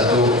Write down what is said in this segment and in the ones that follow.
Datuk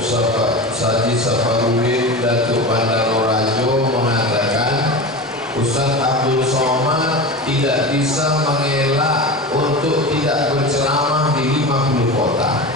Saji Safarudin Datuk Bandar Rajo mengatakan Ustaz Abdul Somad tidak bisa mengelak untuk tidak berceramah di 50 kota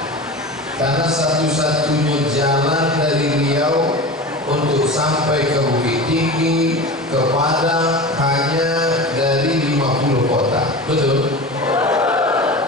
karena satu-satunya jalan dari Riau untuk sampai ke Bukit Tinggi, ke Padang hanya dari 50 kota. Betul?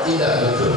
Tidak betul.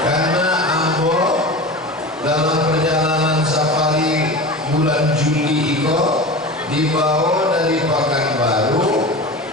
Karena Ambo dalam perjalanan safari bulan Juli itu dibawa dari Pekanbaru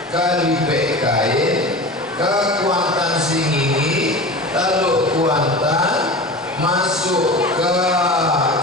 ke Lipekain ke Kuantan Singingi, lalu Kuantan masuk ke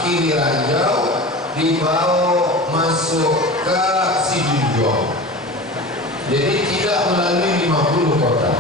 Kiri Ranjau, dibawa masuk ke Sijunjong. Jadi tidak melalui 50 kota.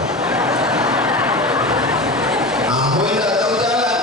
Ambo tidak tahu jalan.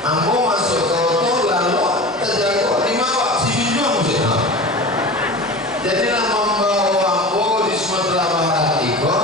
Ambo masuk ke Oto lalu terjaga di bawah Sijunjong. Jadi membawa Ambo di Sumatera Barat itu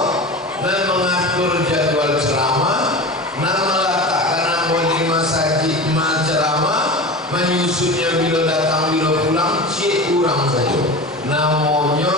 dan mengatur jadwal ceramah dan meletakkan Ambo di masjid ceramah, menyusunnya bila datang bila pulang cik urang saja. Namanya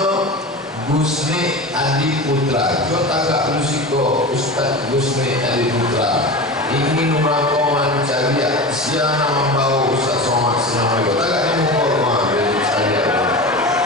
Gusne Adi Putra. Kita agak musiko Ustaz Gusne Adi Putra. Ingin melakukan cariat siapa membawa Ustaz Somad Sinama. Kita agak membawa dari cariat.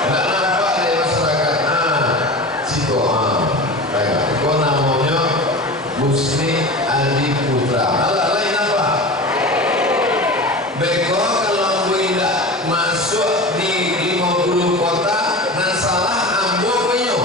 Tidak nampak dari masyarakat. Siko baik. Itu namanya Gusne Adi Putra. Lain apa? Beko kalau tidak masuk di 50 kota dan salah Ambo penyo.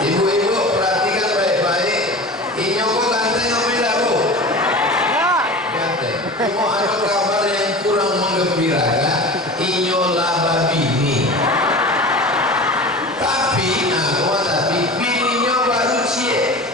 Ibu-ibu perhatikan baik-baik. Inyo kok ganteng apa tidak bu? Ganteng. Cuma ada kabar yang kurang menggembirakan. Inyo laba bini. Tapi bininya baru cie.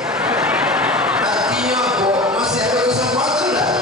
Artinya kok masih ada kesempatan dah.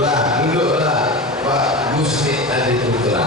Lah, duduklah Pak Gusne Adi Putra.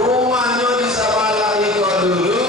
Rumahnya di Sabala itu dulu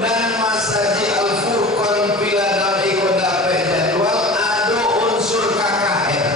dan Masjid Al-Furqan Piladang itu dapat jadwal ada unsur KKN.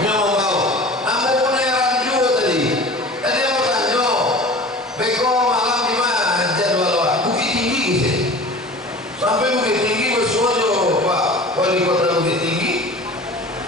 Nyoba, aku pun heran juga tadi. Tadi aku tanya, Beko malam di mana jadwal Pak? Bukit Tinggi gitu. Sampai Bukit Tinggi bersuara Pak Wali Kota Bukit Tinggi.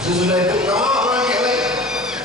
Sesudah itu kamu orang kelek,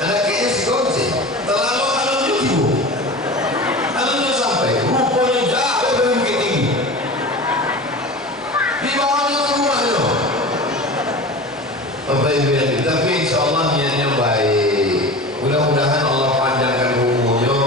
ada kayaknya si kunci. Terlalu alun juga. Alunnya sampai, rupanya jauh dari Bukit Tinggi. Di bawahnya ke rumah itu. Tapi insya Allah niatnya baik. Mudah-mudahan Allah panjangkan umurnya.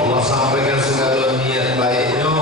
Allah sampaikan segala niat baiknya.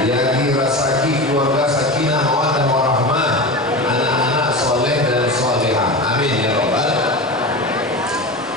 Yagi rasaki keluarga sakinah mawaddah warahmah, anak-anak soleh dan solehah. Amin ya Rabbal.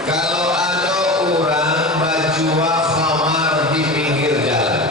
Kalau ada orang baju khamar di pinggir jalan,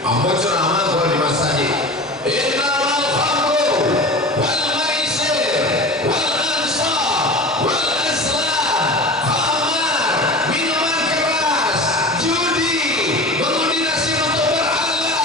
Ambo ceramah kalau di masjid. Innamal khamru wal maisir wal ansar wal azlam khamar, minuman keras, judi, mengundi nasib untuk berhala,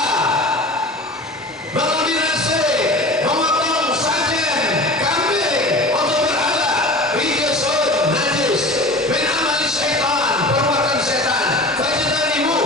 mengundi nasib, memotong sajen, kambing untuk berhala, rijasun, najis, min amali syaitan, perbuatan setan, fajtanibu.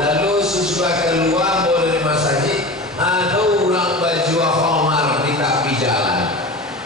Lalu sesudah keluar dari masjid, ada orang baju khamar di tepi jalan.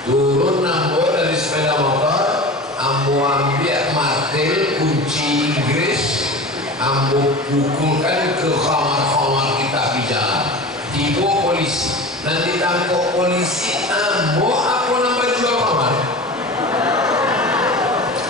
Turun Ambo dari sepeda motor, Ambo ambil martil, kunci Inggris, Ambo pukulkan ke khamar-khamar di tepi jalan. Tiba polisi dan ditangkap polisi. Ambo apa nama jual khamar?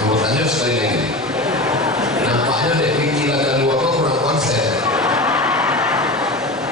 Ambo tanya sekali lagi. Nampaknya dek pikiran keluar kok kurang konsen.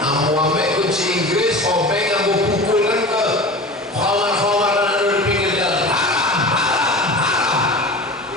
Ambo ambil kunci Inggris, obeng Ambo pukulkan ke khamar-khamar yang ada di pinggir jalan. Haram, haram, haram.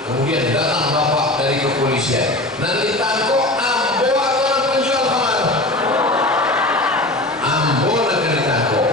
Kemudian datang bapak dari kepolisian dan ditangkap. Ambo atau penjual khamar? Ambo nak ditangkap.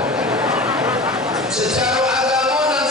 Secara agama dan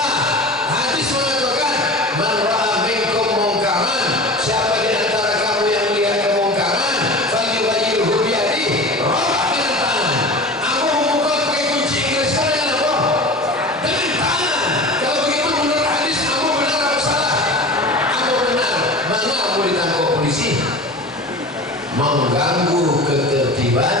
mengganggu ketertiban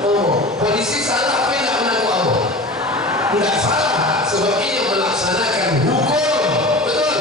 umum. Polisi salah apa yang menanggung apa? Tidak salah, sebab ia melaksanakan hukum. Betul.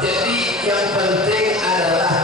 Jadi yang penting adalah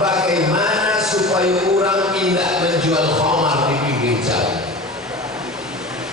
bagaimana supaya orang tidak menjual khamar di pinggir jalan.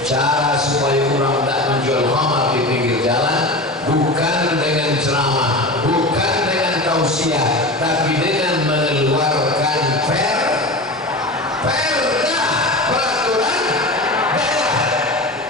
Cara supaya orang tidak menjual khamar di pinggir jalan bukan dengan ceramah, bukan dengan tausiah, tapi dengan mengeluarkan perda,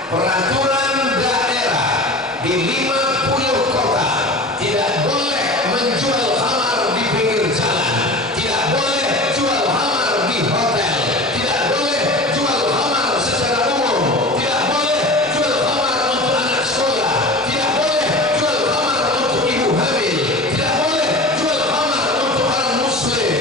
peraturan daerah di 50 kota. Tidak boleh menjual khamar di pinggir jalan, tidak boleh jual khamar di hotel, tidak boleh jual khamar secara umum, tidak boleh jual khamar untuk anak sekolah, tidak boleh jual khamar untuk ibu hamil, tidak boleh jual khamar untuk orang muslim.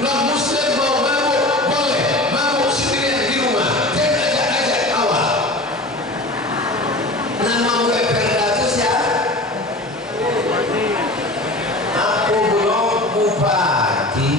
Non muslim mau mabuk boleh, mabuk sendirian di rumah, jangan ajak-ajak awal. Nama gue perda itu siapa? Aku belum bupati.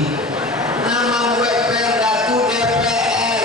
Nama gue perda itu DPR.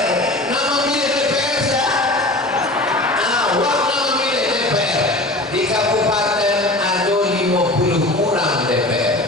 Nama milih DPR siapa? Awak nama milih DPR. Di kabupaten ada 50 orang DPR.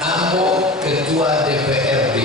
Ambo ketua DPRD.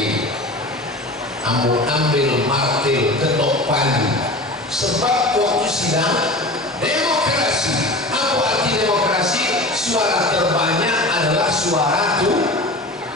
Ambo ambil martil ketok palu. Sebab waktu sidang demokrasi. Apa arti demokrasi? Suara terbanyak adalah suara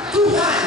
Tuhan.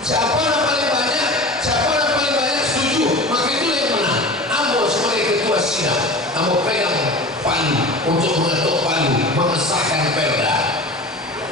Siapa yang paling banyak? Siapa yang paling banyak setuju? Maka itulah yang menang. Ambo sebagai ketua sidang, ambo pegang palu untuk mengetuk palu, mengesahkan perda.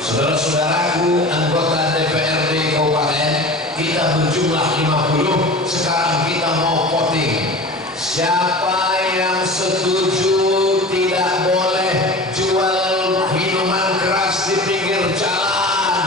Saudara-saudaraku, anggota DPRD Kabupaten, kita berjumlah 50. Sekarang kita mau voting. Siapa yang setuju tidak boleh jual minuman keras di pinggir jalan?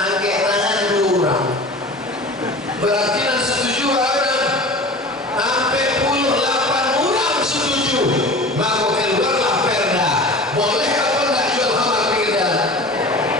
Angkat tangan dulu orang. Berarti yang setuju orang sampai 48 orang setuju. Maka keluarlah perda. Boleh apa enggak jual khamar pinggir jalan?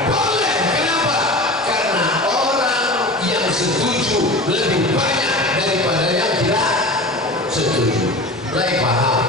Boleh. Kenapa? Karena orang yang setuju lebih banyak daripada yang tidak setuju. Lai paham?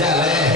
Jalan.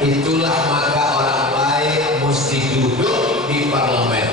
Itulah maka orang baik mesti duduk di parlemen.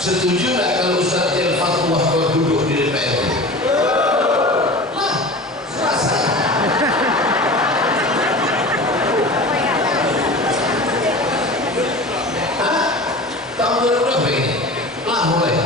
Setuju nggak kalau Ustaz Jil Fatwa duduk di DPR? Lah, selesai. Hah? Tahun berapa ini? Lah mulai.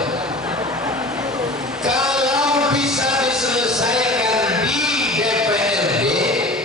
Kalau bisa diselesaikan di DPRD,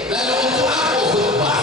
lalu untuk apa khutbah?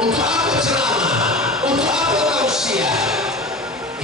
Untuk apa ceramah? Untuk apa tausiah?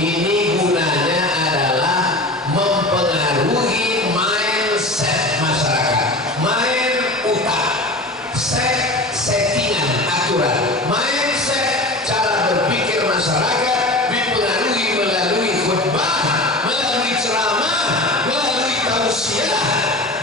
Ini gunanya adalah mempengaruhi mindset masyarakat, main utak, settingan aturan, mindset cara berpikir masyarakat dipengaruhi melalui khutbah, melalui ceramah, melalui tausiah.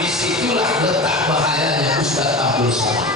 Disitulah letak bahayanya Ustaz Abdul Somad.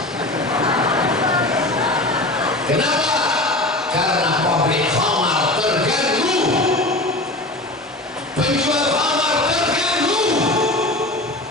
Kenapa? Karena pabrik khamar terganggu, penjual khamar terganggu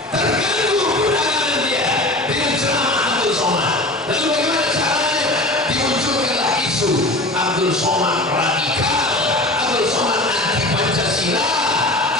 perdagangan dia dengan ceramah Abdul Somad. Lalu bagaimana caranya? Dimunculkanlah isu Abdul Somad radikal, Abdul Somad anti Pancasila,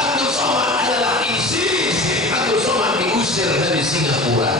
Abdul Somad adalah ISIS, Abdul Somad diusir dari Singapura.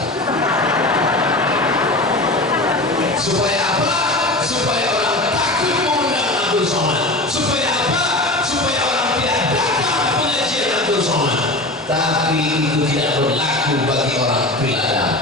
Supaya apa? Supaya orang takut mengundang Abdul Somad. Supaya apa? Supaya orang tidak datang pengajian Abdul Somad. Tapi itu tidak berlaku bagi orang Piladang.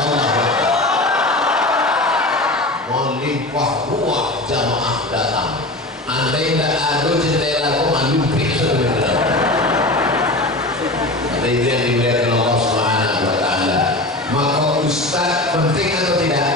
Allah Akbar. Melimpah ruah jamaah datang. Andai tidak ada jendela kau malumpik sebenarnya. Ada itu yang dimuliakan Allah Subhanahu wa Ta'ala. Maka Ustaz penting atau tidak?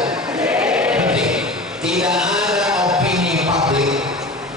Tidak ada opini publik.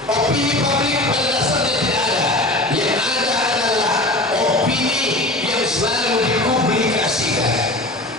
Opini publik pada dasarnya tidak ada. Yang ada adalah opini yang selalu dipublikasikan.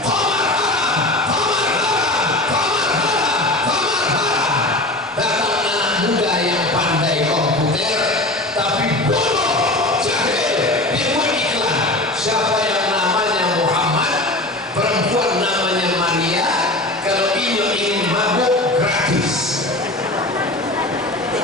Khamar haram, khamar haram, khamar haram, khamar haram. Datang anak muda yang pandai komputer tapi bodoh, jahil, dia buat iklan.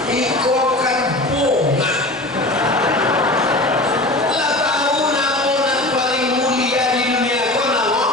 Iko kan bunga. Lah tahu nama yang paling mulia di dunia ko nama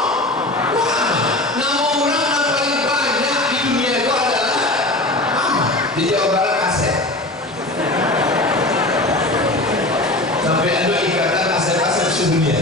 Muhammad. Nama orang yang paling banyak di dunia ko adalah Muhammad. Di Jawa Barat Asep. Sampai ada ikatan Asep-Asep sedunia.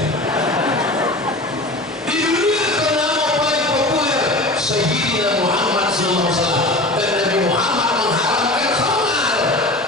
Di dunia ko nama paling populer Sayyidina Muhammad SAW. Dan Nabi Muhammad mengharamkan khamar.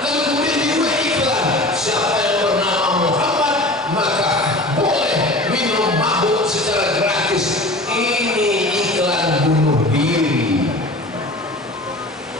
Lalu kemudian dibuat iklan, siapa yang bernama Muhammad maka boleh minum mabuk secara gratis. Ini iklan bunuh diri.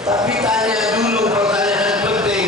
Tapi tanya dulu pertanyaan penting,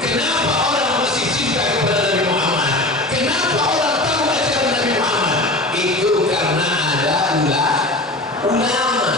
kenapa orang mesti cinta kepada Nabi Muhammad? Kenapa orang tahu ajaran Nabi Muhammad? Itu karena ada ulama.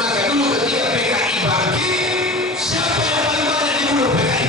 Maka dulu ketika PKI bangkit, siapa yang paling banyak dibunuh PKI?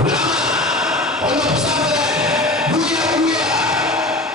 Ulama, pondok pesantren, buya-buya.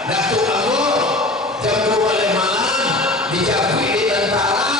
Datuk Anggor jam 2 malam dijabui di tentara,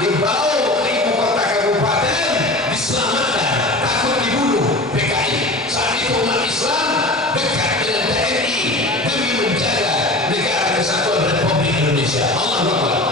dibawa ke ibu kota kabupaten, diselamatkan, takut dibunuh PKI. Saat itu umat Islam dekat dengan TNI demi menjaga negara kesatuan Republik Indonesia. Allahu Akbar.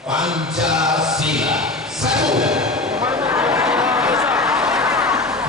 Pancasila satu.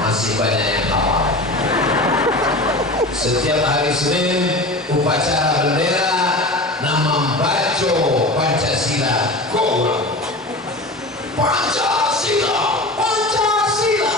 Masih banyak yang hafal. Setiap hari Senin upacara bendera nama baco Pancasila. Korang Pancasila, Pancasila,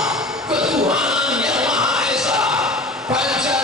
ketuhanan yang Maha Esa. Panca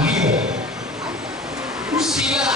limo, sila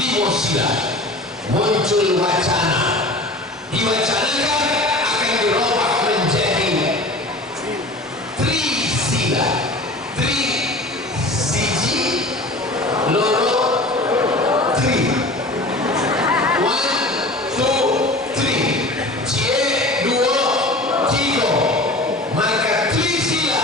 limo sila. Muncul wacana, diwacanakan akan dirubah menjadi Trisila. Tri siji loro tri. 1 2 3. Cie 2 3. Maka Trisila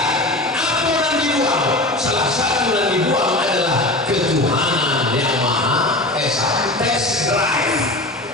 apa yang dibuang? Salah satu yang dibuang adalah ketuhanan yang Maha Esa. Test drive,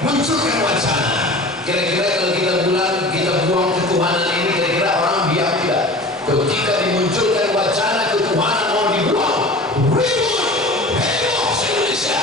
munculkan wacana. Kira-kira kalau kita buang ketuhanan ini, kira-kira orang diam tidak? Ketika dimunculkan wacana ketuhanan mau dibuang, ribut, heboh se-Indonesia.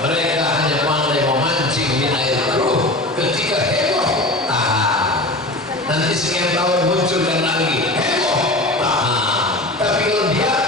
Mereka hanya pandai memancing di air keruh. Ketika heboh, tahan. Nanti sekian tahun munculkan lagi, heboh, tahan. Tapi kalau diam,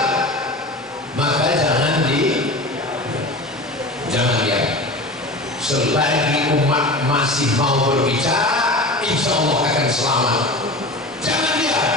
maka jangan diam. Selagi umat masih mau berbicara, insya Allah akan selamat. Jangan diam.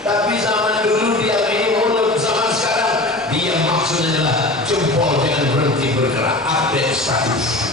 Tapi zaman dulu diam ini mulut, zaman sekarang diam maksudnya adalah jempol jangan berhenti bergerak, update status.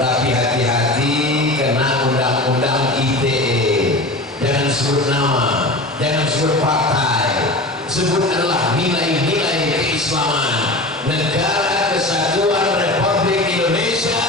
Tapi hati-hati kena undang-undang ITE. Jangan sebut nama, jangan sebut partai. Sebut adalah nilai-nilai keislaman. Negara Kesatuan Republik Indonesia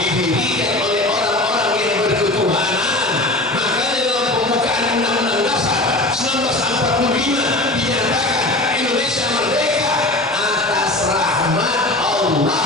didirikan oleh orang-orang yang berketuhanan. Makanya dalam pembukaan Undang-Undang Dasar 1945 dinyatakan Indonesia merdeka atas rahmat Allah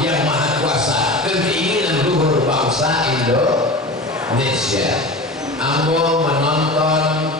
yang Maha Kuasa dan keinginan luhur bangsa Indonesia. Ambo menonton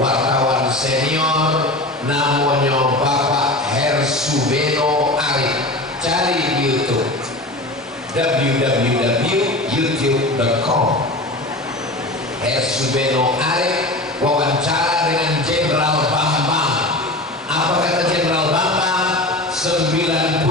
wartawan senior namanya Bapak Hersubeno Arif. Cari di YouTube www.youtube.com. Hersubeno Arif wawancara dengan Jenderal Bambang. Apa kata Jenderal Bambang? 90%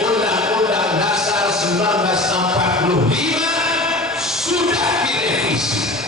Undang-Undang Dasar 1945 sudah direvisi.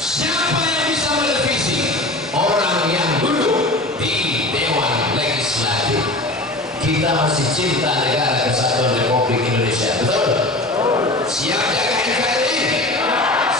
Siapa yang bisa merevisi? Orang yang duduk di Dewan Legislatif. Kita masih cinta negara Kesatuan Republik Indonesia, betul? Siap jaga NKRI?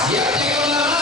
Siap jaga ulama?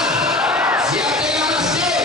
Siap jaga masjid?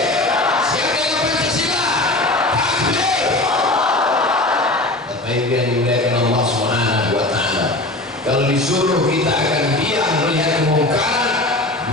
Siap jaga Pancasila? Takbir! Bapak Ibu yang dimuliakan Allah Subhanahu wa Ta'ala, kalau disuruh kita akan diam melihat kemungkaran,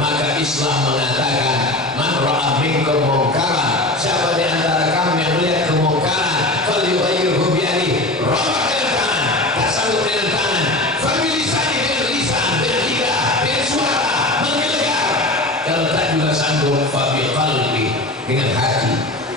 maka Islam mengatakan man ra'a minkum mungkaran, siapa di antara kamu yang melihat kemungkaran, falyughayyirhu bi yadihi, robah dengan tangan, tak sanggup dengan tangan, fabilisani dengan lisan, dengan lidah, dengan suara, menggelegar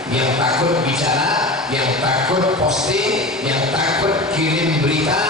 yang takut bicara, yang takut posting, yang takut kirim berita,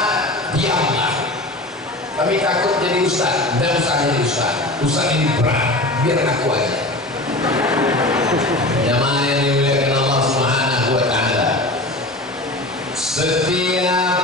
diamlah. Kami takut jadi ustaz, dan usah jadi ustaz ini berat, biar aku aja. Jamaah yang dimuliakan Allah Subhanahu wa Ta'ala, setiap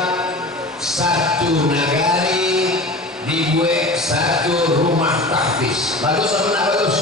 satu nagari dibuat satu rumah tahfiz. Bagus atau tidak bagus?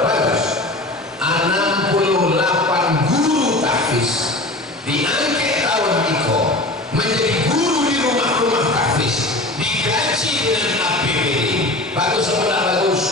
Bagus. 68 guru tahfiz diangkat tahun Iko menjadi guru di rumah-rumah tahfiz, digaji dengan APBD. Bagus atau tidak bagus?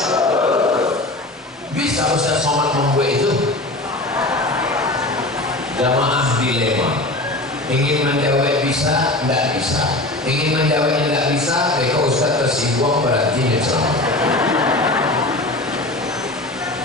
Bisa Ustaz Somad membuat itu? Jamaah dilema, ingin menjawab bisa, tidak bisa. Ingin menjawab tidak bisa, mereka Ustaz tersinggung berarti ceramah.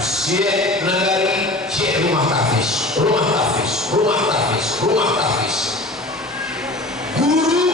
Syekh nagari, syekh rumah tahfiz, rumah tahfiz, rumah tahfiz, rumah tahfiz. Guru,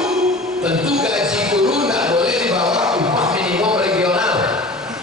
tentu gaji guru tidak boleh di bawah upah minimum regional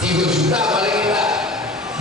3 juta paling tidak.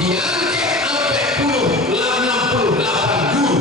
Diangkat sampai 68 guru.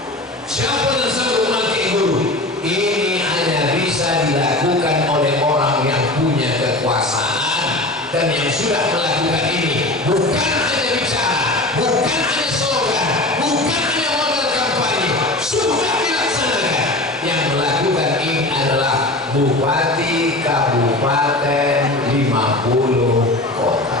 Siapa yang sanggup mengangkat guru? Ini hanya bisa dilakukan oleh orang yang punya kekuasaan dan yang sudah melakukan ini. Bukan hanya bicara, bukan hanya slogan, bukan hanya modal kampanye, sudah dilaksanakan. Yang melakukan ini adalah bupati kabupaten 50 kota.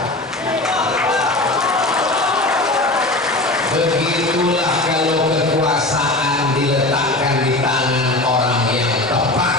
Begitulah kalau kekuasaan diletakkan di tangan orang yang tepat,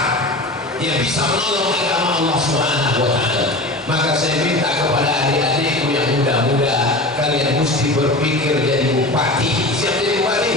yang bisa menolong agama Allah Subhanahu wa Ta'ala. Maka saya minta kepada adik-adikku yang muda-muda, kalian mesti berpikir jadi bupati. Siap jadi bupati?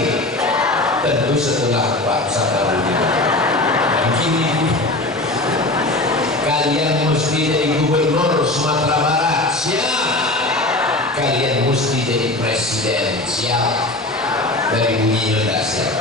Tentu setelah Pak Saparudi. Dan kini kalian mesti jadi gubernur Sumatera Barat. Siap? Kalian mesti jadi presiden. Siap? Dari bunyinya tidak siap.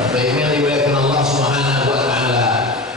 Tapi ini yang dimuliakan Allah Subhanahu wa Ta'ala,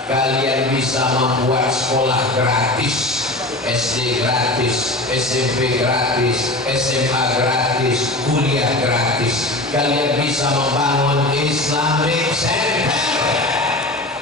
kalian bisa membuat sekolah gratis, SD gratis, SMP gratis, SMA gratis, kuliah gratis. Kalian bisa membangun Islamic Center.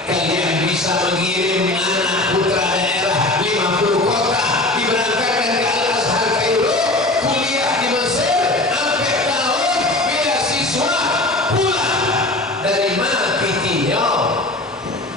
Kalian bisa mengirim anak putra daerah 50 kota diberangkatkan ke Al-Azhar Kairo, kuliah di Mesir, sampai tahun beasiswa pulang. Dari mana PT-nya?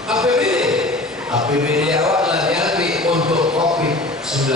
APBD. APBD awalnya diambil untuk COVID-19.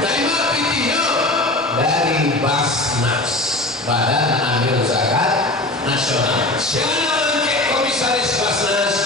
Dari mana PT-nya? Dari Basnas, Badan Amil Zakat Nasional. Siapa komisaris Basnas?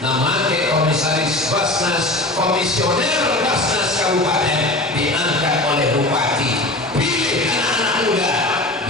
Nama komisaris Basnas, komisioner Basnas Kabupaten diangkat oleh bupati. Pilih anak-anak muda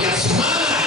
yang semangat,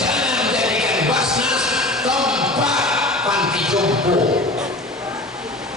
jangan jadikan Basnas tempat panti jompo,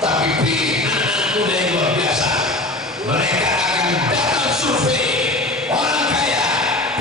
tapi pilih anak-anak muda yang luar biasa. Mereka akan datang survei orang kaya,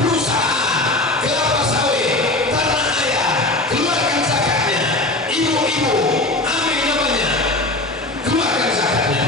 perusahaan, kelapa sawit, tanah ayam, keluarkan zakatnya. Ibu-ibu, ambil namanya, keluarkan zakatnya.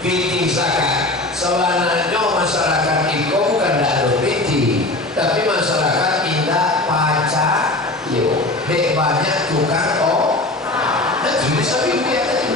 Piti zakat. Sebenarnya masyarakat itu bukan ada piti, tapi masyarakat tidak paca. Yo, dek banyak tukang nanti bisa lihat tadi.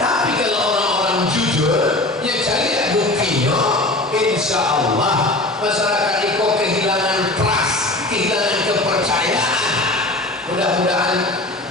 Tapi kalau orang-orang jujur, ya cari buktinya, insya Allah masyarakat itu kehilangan trust, kehilangan kepercayaan. Mudah-mudahan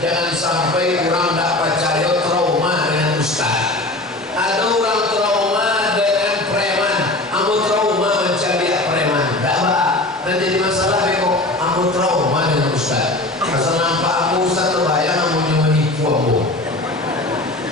jangan sampai orang tidak percaya, trauma dengan ustaz. Ada orang trauma dengan preman, kamu trauma mencari preman, tidak apa? Dan jadi masalah beko, kamu trauma dengan ustaz. Asal nampak aku ustaz terbayang, kamu menipu aku.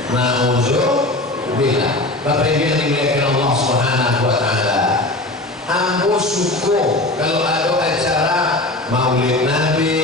Na'udzubillah. Bapak Ibu yang dimuliakan Allah Subhanahu wa Ta'ala, ambo syukur kalau ada acara Maulid Nabi,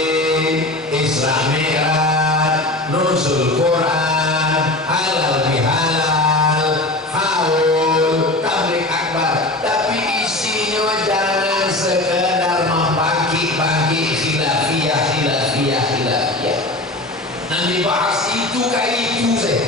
Isra Mi'raj, Nuzul Quran, halal bihalal, haul, tablik akbar, tapi isinya jangan sekedar membagi-bagi khilafiyah. Nanti bahas itu kayak itu saja.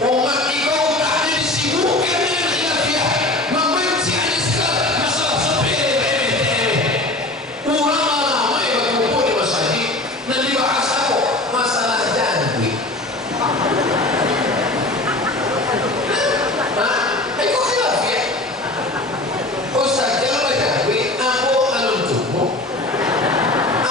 Umat itu tak ada disibukkan dengan khilafiyah, membenci Islam,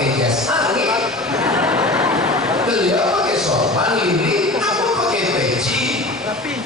pakai jas angin, beliau pakai sorban ini, aku pakai peci,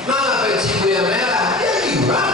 mana peci Buya merah, ya liuran.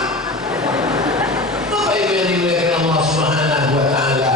Bapak Ibu yang dimuliakan Allah Subhanahu wa Ta'ala,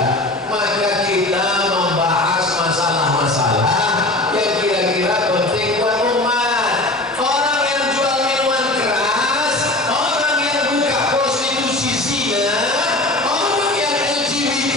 maka kita membahas masalah-masalah yang kira-kira penting buat umat. Orang yang jual minuman keras, orang yang buka prostitusi zina, orang yang LGBT,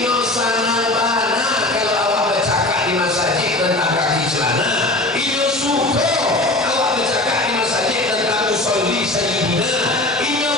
ino sanang bana kalau awak bercakap di masjid tentang kaki celana, ino suka awak bercakap di masjid tentang usolli sayyidina, ino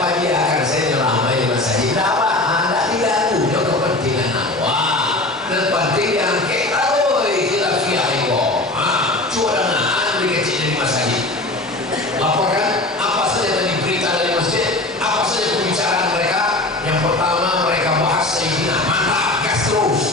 padiakan saya ramai di masjid apa ada diganggu jo kepentingan awak dan penting yang kita khilafiyah itu curangan dikecil di masjid. Laporkan apa saja tadi berita dari masjid, apa saja pembicaraan mereka. Yang pertama mereka bahas Sayyidina, mantap, gas terus.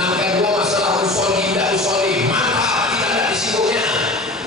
Yang kedua masalah usoli tidak usoli, mantap, kita tidak disibuknya.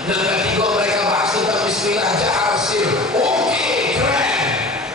Yang ketiga mereka bahas tentang bismillah jahar sir, oke, keren.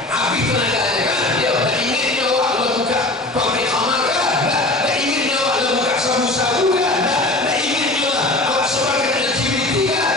Habis tenaganya kan, dia tak inginnya awak lah buka pabrik khamar kan, tak inginnya awak lah buka sabu-sabu kan, tak inginnya awak sebagai LGBT kan.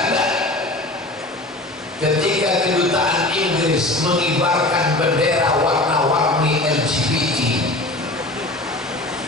Ketika kedutaan Inggris mengibarkan bendera warna-warni LGBT,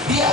dia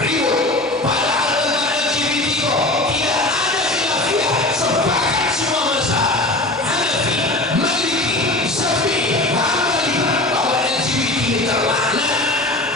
ribut. Padahal tentang LGBT kok tidak ada khilafiyah, sepakat semua mazhab Hanafi, Maliki, Syafi'i, Hambali bahwa LGBT ini terlaknat.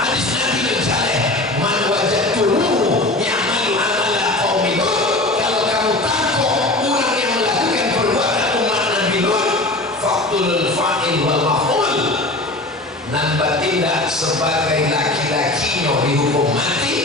Hadis Nabi menjaleh, man wajadtumuhu ya'malu amala qaumi Lut, kalau kamu tangkap orang yang melakukan perbuatan umat Nabi Lut, faqtulul fa'il wal maf'ul, nan bertindak sebagai laki-lakinya dihukum mati,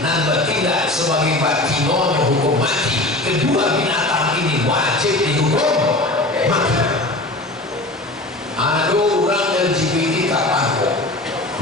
nan bertindak sebagai batinonya hukum mati. Kedua binatang ini wajib dihukum mati. Ada orang LGBT tak tangkap,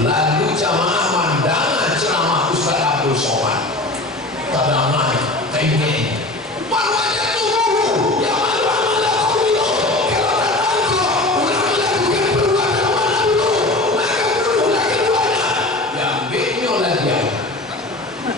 lalu jamaah mandangan ceramah Ustaz Abdul Somad, tadangan tengeng baru aja tubuh yang malu amalah kaumiyo. Kalau tak tangkap orang melakukan perbuatan mana dulu, maka berdoa keduanya yang beknya lagi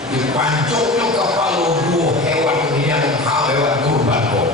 dipancoknya kepala dua hewan yang hewan kurban kok.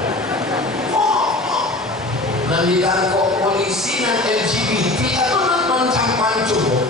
Nanti tangkap polisi dan LGBT atau macam pancok,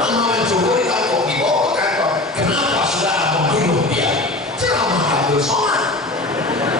nama pancok ditangkap di bawah kantor. Kenapa saudara membunuh dia? Ceramah Abdul Somad,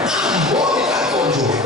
ambo ditangkap juga.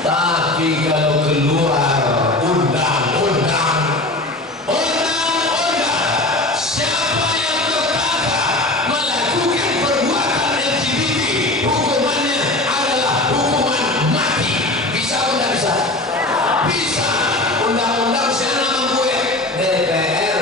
Tapi kalau keluar undang-undang, siapa yang berkata melakukan perbuatan LGBT, hukumannya adalah hukuman mati. Bisa atau tidak bisa? Bisa. Undang-undang siapa membuat? DPR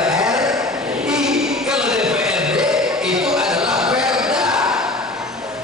RI. Kalau DPRD itu adalah perda,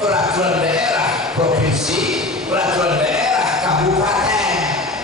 peraturan daerah provinsi, peraturan daerah kabupaten.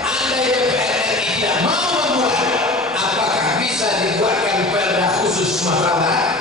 Andai DPR RI tidak mau membuat, apakah bisa dibuatkan perda khusus Sumatera Barat?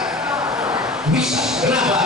Bisa. Kenapa?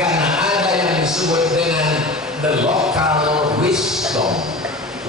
Karena ada yang disebut dengan the local wisdom.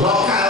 Lokal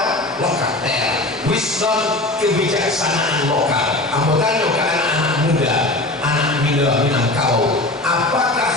daerah. Wisdom, kebijaksanaan lokal. Anggotanya ke anak-anak muda, anak Minangkabau. Apakah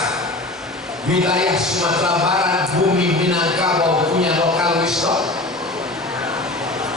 wilayah Sumatera Barat, bumi Minangkabau punya lokal wisdom?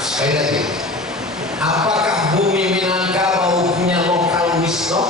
Sekali lagi, apakah bumi Minangkabau punya lokal wisdom?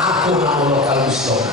Apa nama lokal wisdom?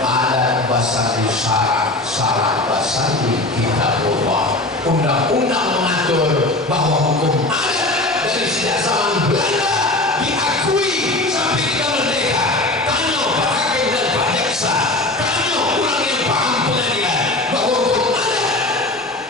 Ada bahasa di syarat bahasa di kitabullah. Undang-undang mengatur bahwa hukum adat dari sejak zaman Belanda diakui sampai kita merdeka. Tanya Pak Hakim dan Pak Jaksa, tanya orang yang paham pengadilan bahwa hukum adat.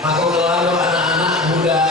Maka kalau anak-anak muda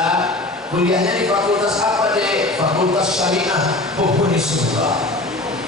kuliahnya di fakultas apa deh? Fakultas Syariah, penghuni surga.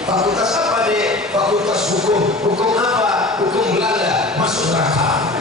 Fakultas apa deh? Fakultas Hukum. Hukum apa? Hukum Belanda, masuk neraka.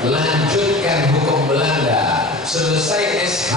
Lanjutkan hukum Belanda, selesai SH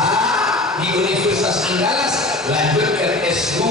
di Universitas Andalas, lanjutkan S2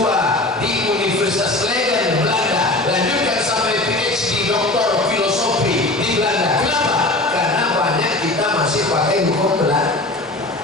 di Universitas Leiden Belanda, lanjutkan sampai PhD doktor filosofi di Belanda. Kenapa? Karena banyak kita masih pakai hukum Belanda,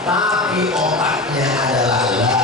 tapi otaknya adalah la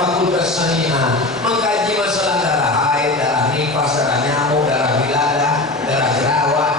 fakultas syariah, mengkaji masalah darah haid, darah nifas, darah nyamuk, darah biladah, darah jerawat.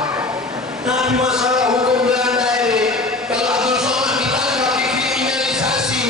Nabi masalah hukum Belanda ini, kalau Abdul Somad ditangkap dikriminalisasi,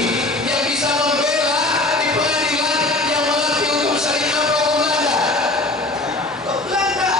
yang bisa membela di pengadilan yang mengerti hukum syariah hukum Belanda. Kok Belanda?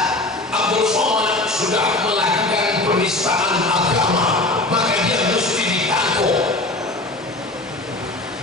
Abdul Somad sudah melakukan penistaan agama, maka dia mesti ditangkap.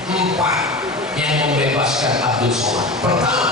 4 yang membebaskan Abdul Somad. Pertama,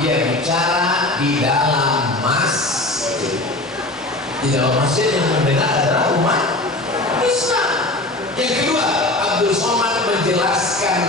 dia bicara di dalam masjid. Di dalam masjid yang membela adalah umat Islam. Yang kedua, Abdul Somad menjelaskan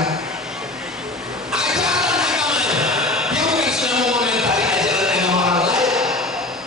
ajaran agamanya. Dia bukan sedang mengomentari ajaran agama orang lain.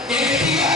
Yang ketiga,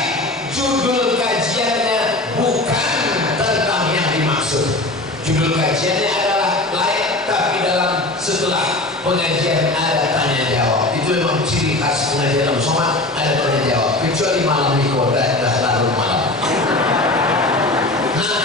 judul kajiannya bukan tentang yang dimaksud. Judul kajiannya adalah layak, tapi dalam setelah pengajian ada tanya jawab. Itu memang ciri khas pengajian Abdul Somad, ada tanya jawab. Kecuali malam minggu dah larut malam. Nah,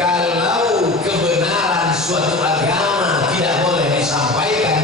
kalau kebenaran suatu agama tidak boleh disampaikan,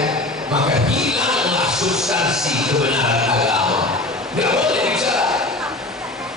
maka hilanglah substansi kebenaran agama. Tidak boleh bicara.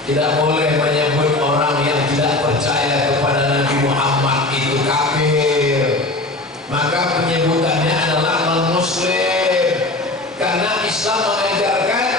Tidak boleh menyebut orang yang tidak percaya kepada Nabi Muhammad itu kafir. Maka penyebutannya adalah non-muslim. Karena Islam mengajarkan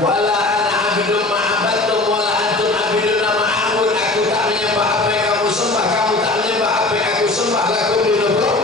wala ana abidun ma'abadtum wala antum abidun ma'abud. Aku tak menyembah apa yang kamu sembah, kamu tak menyembah apa yang aku sembah. Lakum dinukum.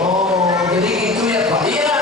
Oh, jadi gitu ya Pak? Iya.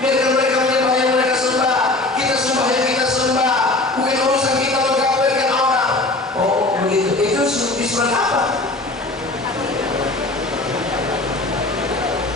Biarkan mereka menyembah yang mereka sembah, kita sembah yang kita sembah. Bukan urusan kita mengkafirkan orang. Oh, begitu. Itu di surat apa?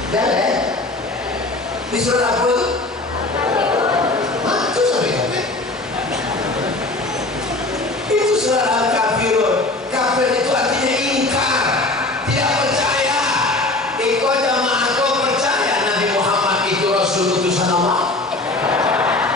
Dalil. Di surat apa itu? Itu sampai kafir. Itu surat Al-Kafirun. Kafir itu artinya ingkar, tidak percaya. Iko jamaah kau percaya Nabi Muhammad itu Rasul utusan Allah?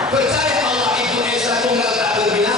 Percaya Allah itu Esa Tunggal tak berbina?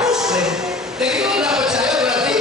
Muslim. Dan itu tidak percaya berarti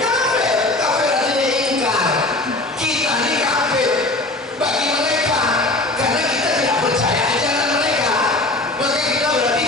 kafir. Kafir artinya ingkar. Kita ini kafir bagi mereka karena kita tidak percaya ajaran mereka, maka kita berarti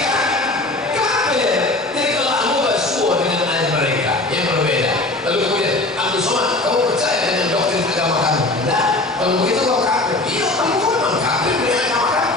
kafir. Jadi kalau kamu bersuara dengan ajaran mereka yang berbeda, lalu kemudian Abdul Somad, kamu percaya dengan doktrin agama kamu? Tidak. Kalau begitu kau kafir. Iya, kamu memang kafir dengan agama kamu.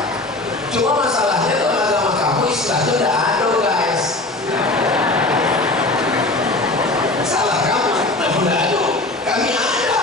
Cuma masalahnya dalam agama kamu Islam itu tidak ada, guys. Salah kamu, tidak ada. Kami ada.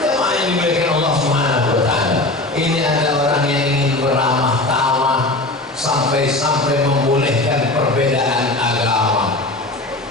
Jemaah yang diberikan Allah Subhanahu wa Ta'ala, ini ada orang yang ingin beramah tamah sampai membolehkan perbedaan agama.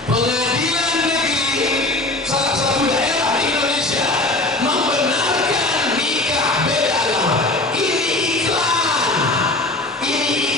Pengadilan negeri salah satu daerah di Indonesia membenarkan nikah beda agama. Ini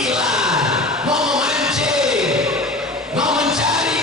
iklan, mau memancing, mau mencari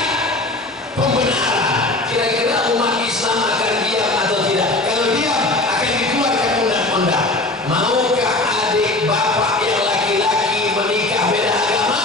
pembenaran. Kira-kira umat Islam akan diam atau tidak? Kalau diam, akan dikeluarkan undang-undang. Maukah adik bapak yang laki-laki menikah beda agama?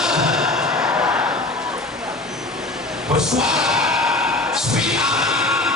Bersuara, speak up,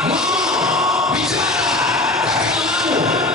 ngomong, bicara, takkan mau,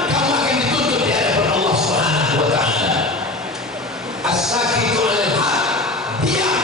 kamu akan dituntut di hadapan Allah Subhanahu wa Ta'ala. As-sakitu 'anil haq, diam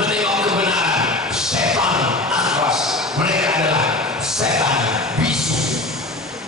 menengok kebenaran. Setan akhras, mereka adalah setan bisu.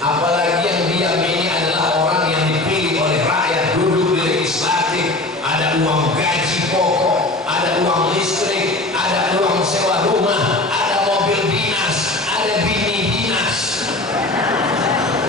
Apalagi yang diam ini adalah orang yang dipilih oleh rakyat, duduk di legislatif, ada uang gaji pokok, ada uang listrik, ada uang sewa rumah, ada mobil dinas, ada bini dinas,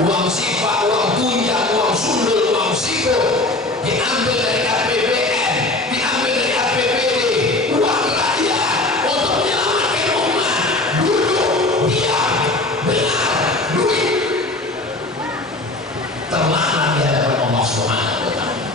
uang sifat, uang tunjang, uang sundul, uang siko, diambil dari APBN, diambil dari APBD, uang rakyat untuk menyelamatkan umat. Duduk, diam, benar, duit. Terlaknat di hadapan Allah Subhanahu wa Ta'ala.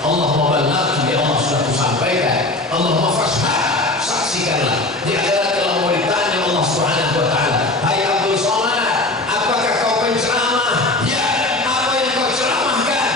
Allahumma balagh, ya Allah sudah kusampaikan. Allahumma fashhad, saksikanlah. Di akhirat kalau mau ditanya Allah Subhanahu wa Ta'ala, hai Abdul Somad, apakah kau penceramah? Ya. Apa yang kau ceramahkan?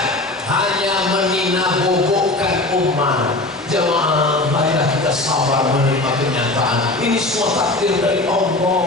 Hanya meninabobokan umat. Jemaah, marilah kita sabar menerima kenyataan. Ini semua takdir dari Allah.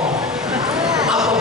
Apa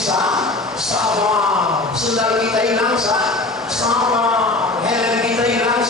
sabar. Sendal kita hilang sabar. Helm kita hilang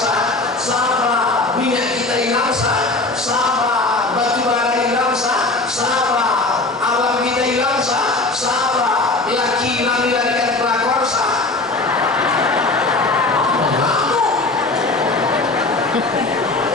sabar. Minyak kita hilang sabar. Batu bara hilang sabar. Alam kita hilang sabar. Laki hilang dilarikan pelakor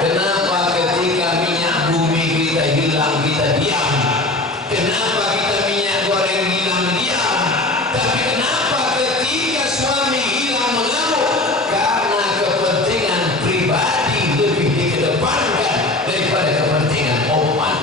Kenapa ketika minyak bumi kita hilang kita diam? Kenapa kita minyak goreng hilang diam? Tapi kenapa ketika suami hilang mengamuk? Karena kepentingan pribadi lebih dikedepankan daripada kepentingan umat.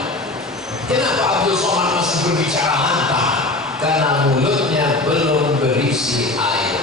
Kenapa Abdul Somad masih berbicara lantang? Karena mulutnya belum berisi air.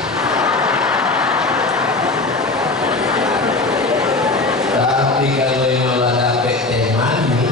Tapi kalau yang malah dapat teh manis,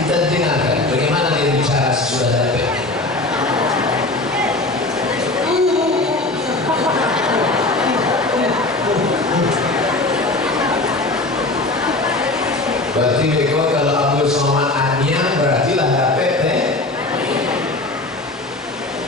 kita dengarkan bagaimana dia bicara sesudah dapat. Berarti kalau Abdul Somad Anian berarti lah dapat teh.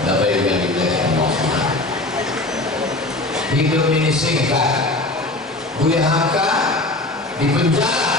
Dapat yang diberikan Allah. Hidup ini singkat. Buya Hamka di penjara.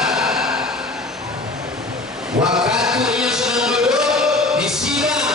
Waktunya sedang duduk di sidang.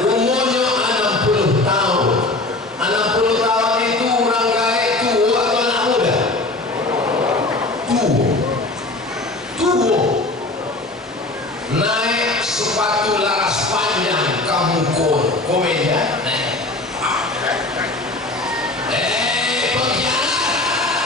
Umurnya 60 tahun. 60 tahun itu orang kaya tua atau anak muda? Tua. Naik sepatu laras panjang kamu komedia naik.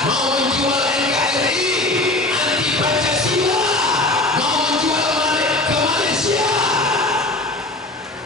Mau menjual NKRI anti Pancasila, mau menjual ke Malaysia.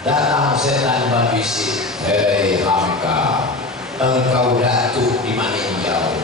Datang setan berbisik, hei Hamka, engkau datuk di Maninjau,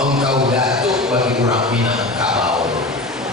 engkau datuk bagi orang Minangkabau,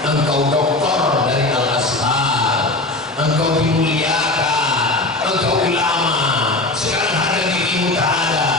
engkau doktor dari Al-Azhar, engkau dimuliakan, engkau ulama. Sekarang harga dirimu tak ada.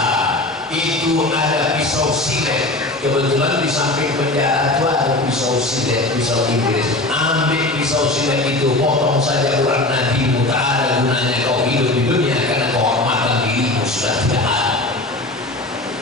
Itu ada pisau silet. Kebetulan di samping penjara itu ada pisau silet, pisau Inggris. Ambil pisau silet itu, potong saja urat nadimu. Tak ada gunanya kau hidup di dunia karena kehormatan dirimu sudah tidak ada.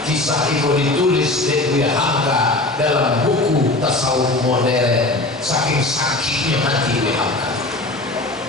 Kisah itu ditulis oleh Buya Hamka dalam buku Tasawuf Modern. Saking sakitnya hati Buya Hamka.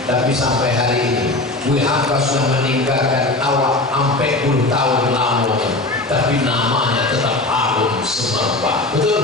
Tapi sampai hari ini Buya Hamka sudah meninggalkan awak 40 tahun lamanya. Tapi namanya tetap harum semerbak. Betul?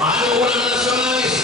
Ada orang nasionalis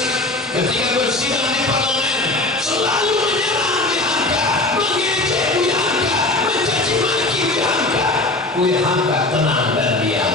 ketika bersidang di parlemen selalu menyerang Buya Hamka, mengejek Buya Hamka, mencaci maki Buya Hamka. Buya Hamka tenang dan diam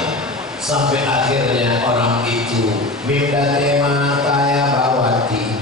sampai akhirnya orang itu minta tema kaya bawati.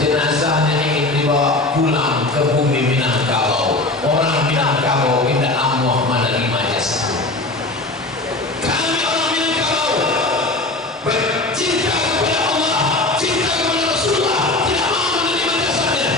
Jenazahnya ingin dibawa pulang ke bumi Minangkabau. Orang Minangkabau tidak amuah menerima jasad. Kami orang Minangkabau bercinta kepada Allah, cinta kepada Rasulullah, tidak mau menerima jasadnya.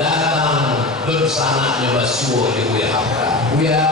Datang bersanaknya basuh di Buya Hamka. Buya,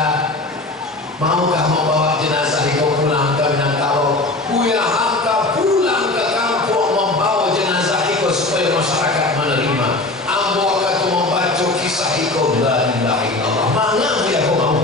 maukah membawa jenazah kau pulang ke Minangkabau? Buya Hamka pulang ke kampung membawa jenazah itu supaya masyarakat menerima. Ambo akan membaca kisah itu. La ilaha illallah. Mana dia kau mau?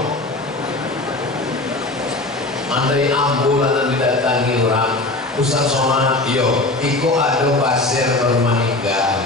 Andai ambulan didatangi orang, Ustaz Somad, yo, iko ada pasir bermaninggal.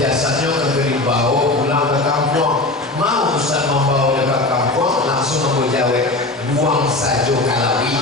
Jasadnya akan dibawa pulang ke kampung. Mau Ustaz membawa dia ke kampung, langsung aku jawab, buang saja kalawi.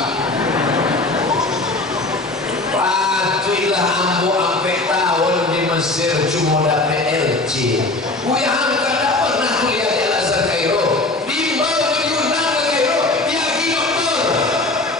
Patuilah ambo sampai tahun di Mesir cuma dapat LC. Buya Hamka tak pernah kuliah di Al-Azhar Kairo. Dibawa diundang ke Kairo, dia lagi doktor.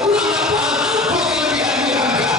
Ulang tak paham apa kelebihan Buya Hamka.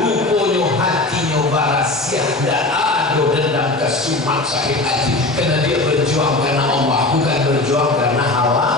Rupanya hatinya barasia, tidak ada dendam kesumat sakit hati. Karena dia berjuang karena Allah, bukan berjuang karena hawa.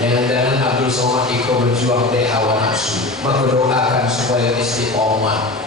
Jangan-jangan Abdul Somad Iko berjuang dari hawa nafsu. Maka doakan supaya istiqomah.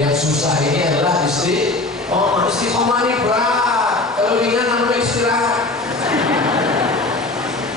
Yang susah ini adalah istiqomah. Istiqomah ini berat. Kalau ringan namanya istirahat.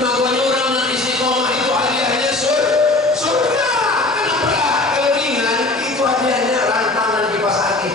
Makanya orang yang istiqomah itu hadiahnya surga. Karena berat. Kalau ringan itu hadiahnya rantangan kipas angin.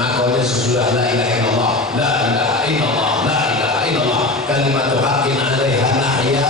makanya sesudah la ilaha illallah, la ilaha illallah, la ilaha illallah, kalimatu haqqin 'alaiha nahya,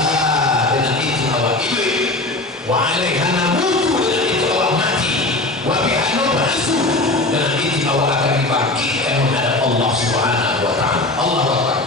dengan itu awak hidup, wa 'alaiha namutu, dengan itu awak mati, wa biha nub'atsu, dengan itu awak akan dibangkitkan menghadap Allah Subhanahu wa taala. Allahu Akbar.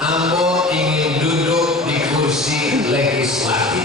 Ambo ingin duduk di kursi legislatif,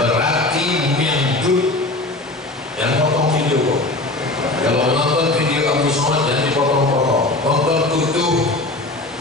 berarti miandut yang potong video kok. Kalau nonton video Abu Somad jangan dipotong-potong, tonton utuh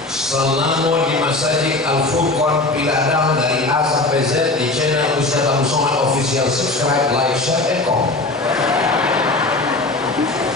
selama di Masjid Al-Furqan Piladang dari A sampai Z di channel Ustaz Abu Somad Official. Subscribe, like, share, and comment.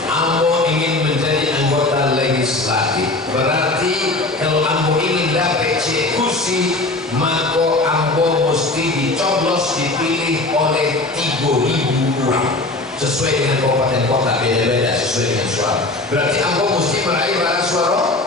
Ambo ingin menjadi anggota legislatif, berarti kalau Ambo ingin dapat kursi, maka Ambo mesti dicoblos dipilih oleh 3.000 orang sesuai dengan kabupaten kota, beda-beda sesuai dengan suara. Berarti Ambo mesti meraih barang suara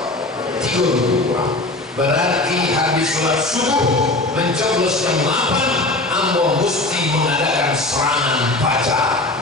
3.000 orang. Berarti habis sholat subuh mencoblos jam 8, Ambo mesti mengadakan serangan fajar.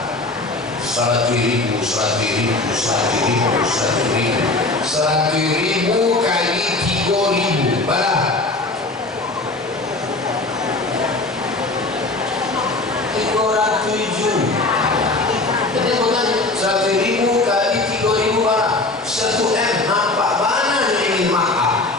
100.000 kali 3.000 berapa? 307. Jadi bukan 100.000 kali 3.000 berapa? 1M. Nampak mana yang ingin maaf?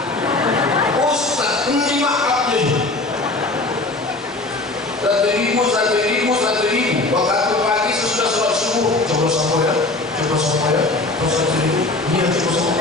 Ustaz, ini maaf ni. 1.000. Waktu pagi sesudah sholat subuh, coba sama ya. 1.000. Ini yang coba sama.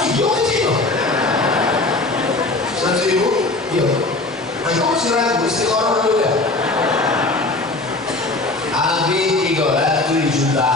Ayo kecil. 1.000. Iya. Ayo masih ragu, istiqoroh dulu ya. Habis 300 juta.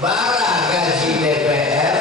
Barang gaji DPR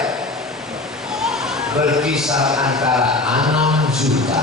berkisar antara 6 juta.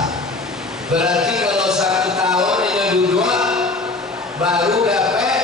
Berarti kalau 1 tahun ini dua baru dapat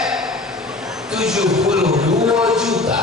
72 juta.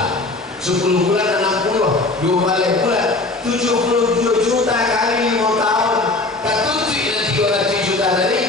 10 bulan 60, 2 balik bulan 72 juta kali 5 tahun. Tak tutup nanti 300 juta dari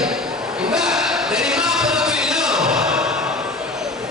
enggak, dari mana penutupnya?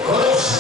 Korupsi,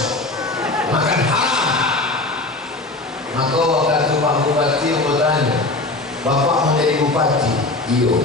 makan haram. Maka waktu Pak Bupati yang bertanya, Bapak mau jadi bupati? Iyo.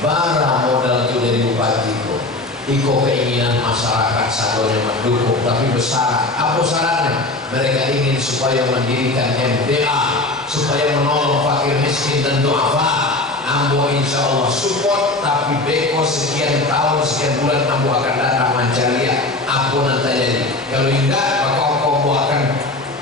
Bara modal itu dari bupati kok. Iko keinginan masyarakat sadonya mendukung, tapi besar. Apa syaratnya? Mereka ingin supaya mendirikan MDA, supaya menolong fakir miskin dan duafa. Ambo insya Allah support, tapi beko sekian tahun, sekian bulan Ambo akan datang mencari apa nanti jadi. Kalau enggak, maka Ambo akan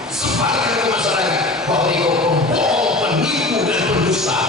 sebarkan ke masyarakat bahwa Iko pembohong, penipu dan pendusta.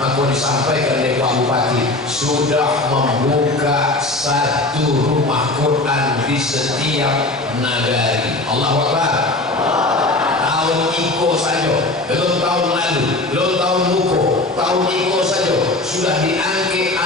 Maka disampaikan oleh Pak Bupati sudah membuka 1 rumah Quran di setiap nagari. Allahu Akbar. Tahun Iko saja, belum tahun lalu, belum tahun Muko, tahun Iko saja sudah diangkat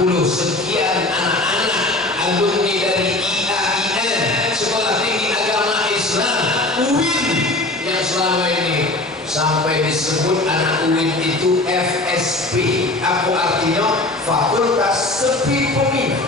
60 sekian anak-anak alumni dari IAIN, Sekolah Tinggi Agama Islam, UIN, yang selama ini sampai disebut anak UIN itu FSP. Apa artinya? Fakultas Sepi Peminat.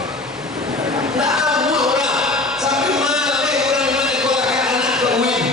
Nah, orang sampai malah orang yang menyekolahkan anak ke UIN.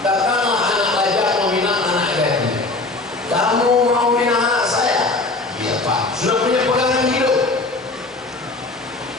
Datanglah anak pelajar meminang anak gadis. Kamu mau minang anak saya? Iya Pak. Sudah punya pegangan hidup?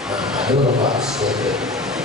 Nah, aduh Pak.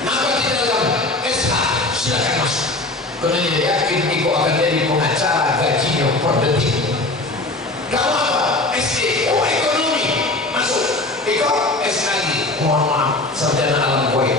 Apa tidak kamu? SH, silakan masuk. Karena dia yakin Iko akan jadi pengacara gajinya per detik. Kamu apa? SD, oh ekonomi. Masuk. Iko SAG. Mohon maaf, sarjana alam koin.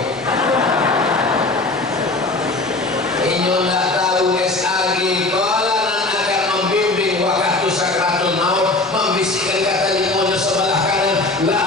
Ini tidak tahu SAG. Kalau akan membimbing waktu sakratul maut, membisikkan kata limonya sebelah kanan. La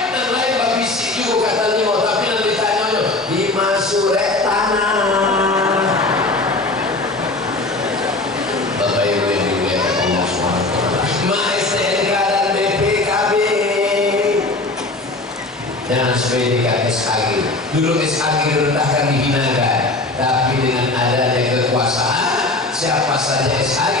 pendidikan SAG. Dulu SAG rendahkan, dihinakan, tapi dengan adanya kekuasaan, siapa saja SAG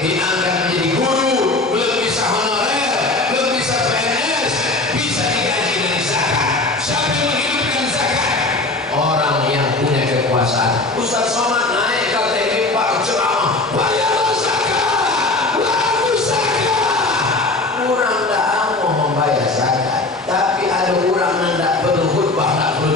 diangkat menjadi guru, belum bisa honorer, belum bisa PNS,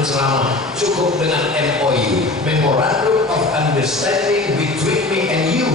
ceramah, cukup dengan MOU, Memorandum of Understanding between me and you.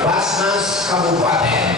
Basnas Kabupaten,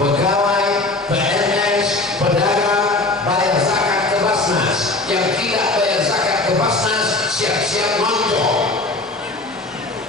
pegawai, PNS, pedagang bayar zakat ke Basnas. Yang tidak bayar zakat ke Basnas siap-siap nonton.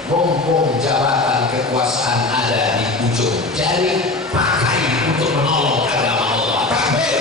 Mumpung jabatan kekuasaan ada di ujung jari, pakai untuk menolong agama Allah. Takbir.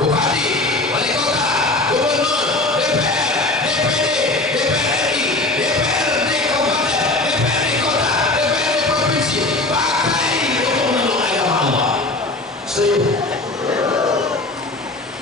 Bupati, wali kota, gubernur, DPR, DPD, DPR RI, DPRD kabupaten, DPRD kota, DPRD provinsi, pakai untuk menolong agama Allah. Setuju?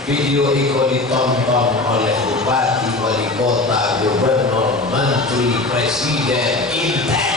Video itu ditonton oleh bupati, wali kota, gubernur, menteri, presiden, intel.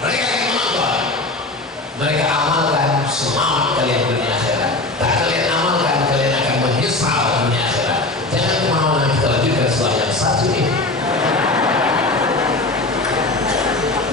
Mereka akan menonton. Mereka amalkan, semangat kalian dunia akhirat. Tak kalian amalkan, kalian akan menyesal dunia akhirat. Jangan kemana-mana, kita lanjutkan setelah yang satu ini.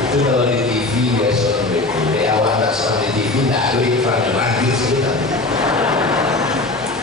Itu kalau di TV ya soal di awal tak soal di TV, tak ada iklan yang lanjut sebentar.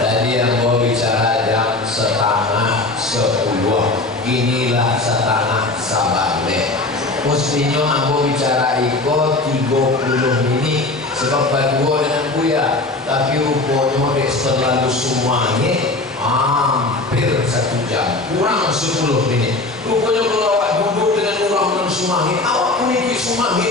Tadi yang mau bicara jam 9:30, inilah 9:30. Mestinya aku bicara iko 30 menit sebab berdua dengan Buya, tapi rupanya dia terlalu semuanya hampir 1 jam, kurang 10 menit. Rupanya kalau awak duduk dengan orang semuanya, awak punya semuanya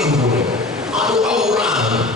dulu. Aduh orang,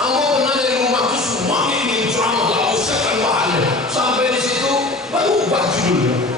aku pernah dari rumah ke semuanya ini ceramah lalu sekan bahannya. Sampai di situ baru ubah judulnya.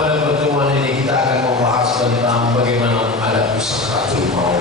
Pada pertemuan ini kita akan membahas tentang bagaimana ada sakratul maut.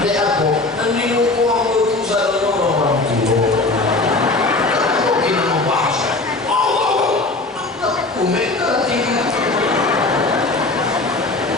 Dia aku, nanti lupa aku itu sadar orang tua. Aku ingin membahas. Aku mereka tinggi.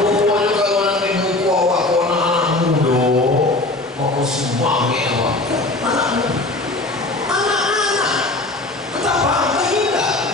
Rupanya kalau nanti lupa aku anak-anak muda, mau sumbangnya awak. Anak muda. Anak-anak. Betapa indah.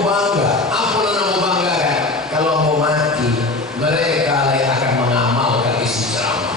Bangga, apa yang mau banggakan? Kalau mau mati, mereka yang akan mengamalkan isi ceramah.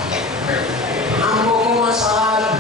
Ambo masalah,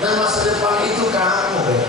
dan masa depan itu kamu.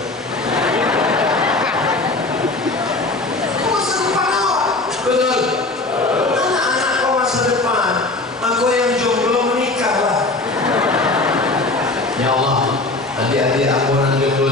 Masa depan awak, betul. Anak-anak kau masa depan, aku yang jomblo menikah lah. Ya Allah, hati-hati aku yang jomblo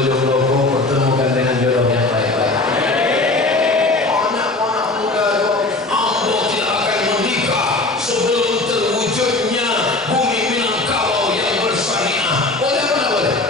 pertemukan dengan jodoh yang baik-baik. Anak-anak muda Ambo tidak akan menikah sebelum terwujudnya bumi Minangkabau yang bersyariah. Boleh apa boleh?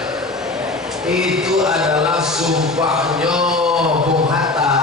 Itu adalah sumpahnya Bung Hatta.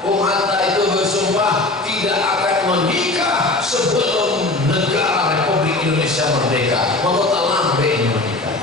Bung Hatta itu bersumpah tidak akan menikah sebelum negara Republik Indonesia merdeka. Mau tak lambe ini menikah.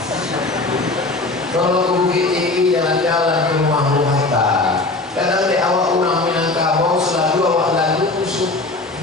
Kalau ke Bukit Tinggi jalan-jalan ke rumah Bung Hatta, kadang di awak orang Minangkabau selalu awak lalu musuh.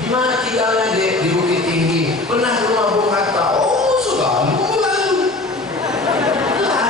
Di mana tinggalnya di Bukit Tinggi? Pernah ke rumah Bung Hatta? Oh selalu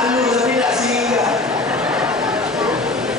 tapi tak singgah.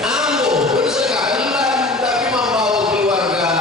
Ambo bersekalan tapi membawa keluarga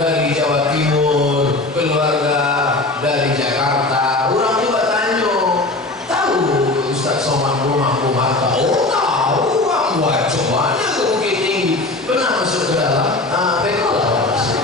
dari Jawa Timur, keluarga dari Jakarta. Orang juga tanya, tahu Ustaz Somad rumah Bung Hatta? Oh tahu, buat cobanya ke Bukit Tinggi. Pernah masuk ke dalam? Betul masuk.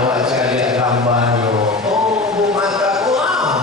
Baca lihat gambarnya. Oh Bung Hatta,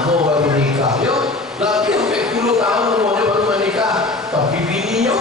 mau baru nikah. Yuk, lagi sampai 10 tahun umurnya baru menikah. Tapi bininya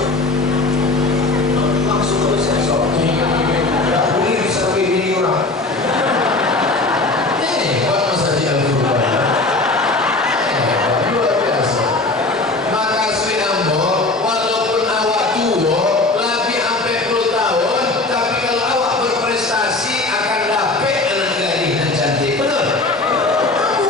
langsung ke sensor. Tak boleh sampai bini orang. Buat masa dia dulu.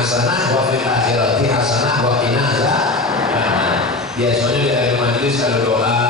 hasanah wa fil akhirati hasanah wa qina adzabannar. Biasanya di akhir majelis ada doa,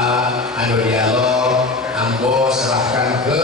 ada dialog, ambo serahkan ke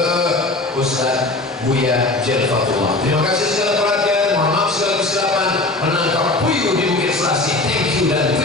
Ustaz Buya Jelfatullah. Terima kasih segala perhatian, mohon maaf segala kesilapan menangkap puyuh di Bukit Selasi. Thank you dan